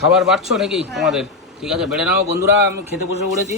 খাবার বাড়ছো নাকি তোমাদের? ঠিক আছে, বেড়ে নাও বন্ধুরা, আমি খেতে বসে পড়েছি।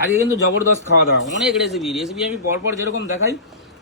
আজকে কিন্তু জবরদস্ত খাওয়া দাওয়া, অনেক রেসিপি আমি পরপর যেরকম দেখাই।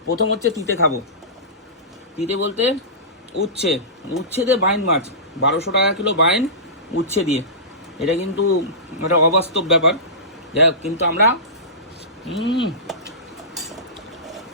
প্রথম হচ্ছে তিতে খাবো। তিতে বলতে উচ্ছে দিয়ে বাইন মাছ, 1200 টাকা কিলো বাইন উচ্ছে দিয়ে। এটা কিন্তু একটা অবাস্তব ব্যাপার, যাই হোক। কিন্তু আমরা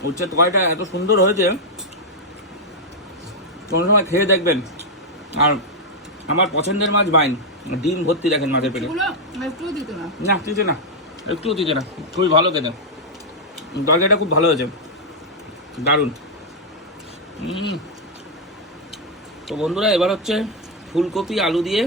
উচ্ছের তরকারিটা এত সুন্দর হয়েছে, কোনো সময় খেয়ে দেখবেন। আর আমার পছন্দের মাছ বাইন, ডিম ভর্তি দেখেন মাছের পেটে। না দিতে না, একটুও দিতে না, খুবই ভালো খেতে। তরকারিটা খুব ভালো হয়েছে, দারুণ। তো বন্ধুরা, এবার হচ্ছে ফুলকপি আলু দিয়ে।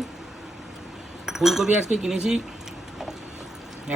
ফুলকপি আজকে কিনেছি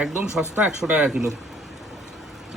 একদম সস্তা, 100 টাকা কিলো।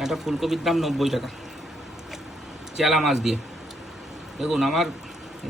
একটা ফুলকপির দাম 90 টাকা, চেলা মাছ দিয়ে। দেখুন, আমার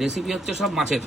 রেসিপি হচ্ছে সব মাছের।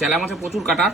চেলা মাছে প্রচুর কাটা,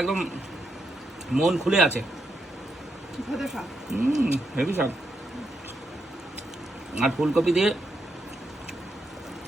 একদম মন খুলে আছে। হেভি স্বাদ। আর ফুলকপি দিয়ে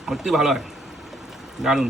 সত্যি ভালো হয়, দারুণ।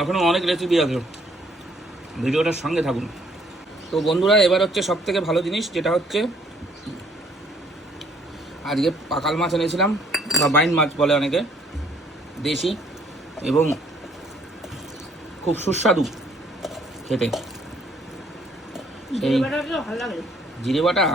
এখনো অনেক রেসিপি আছে, ভিডিওটার সঙ্গে থাকুন। তো বন্ধুরা, এবার হচ্ছে সব থেকে ভালো জিনিস, যেটা হচ্ছে আজকে পাকাল মাছ এনেছিলাম, বা বাইন মাছ বলে অনেকে, দেশি, এবং খুব সুস্বাদু খেতে। সেই জিরে বাটা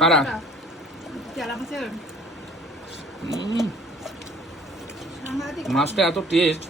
কারা মাছটা এত টেস্ট,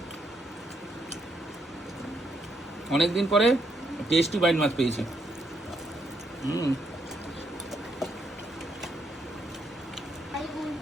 অনেকদিন পরে টেস্টি বাইন মাছ পেয়েছি।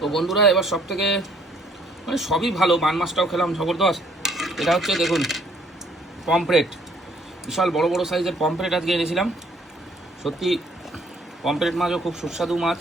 তো বন্ধুরা, এবার সব থেকে মানে সবই ভালো, বান মাছটাও খেলাম জবরদস্ত। এটা হচ্ছে দেখুন পমফ্রেট, বিশাল বড় বড় সাইজের পমফ্রেট আজকে এনেছিলাম। সত্যি পমফ্রেট মাছও খুব সুস্বাদু মাছ,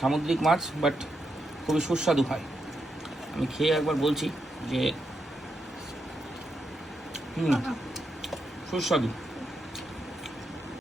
সামুদ্রিক মাছ, বাট খুবই সুস্বাদু হয়। আমি খেয়ে একবার বলছি যে সুস্বাদু।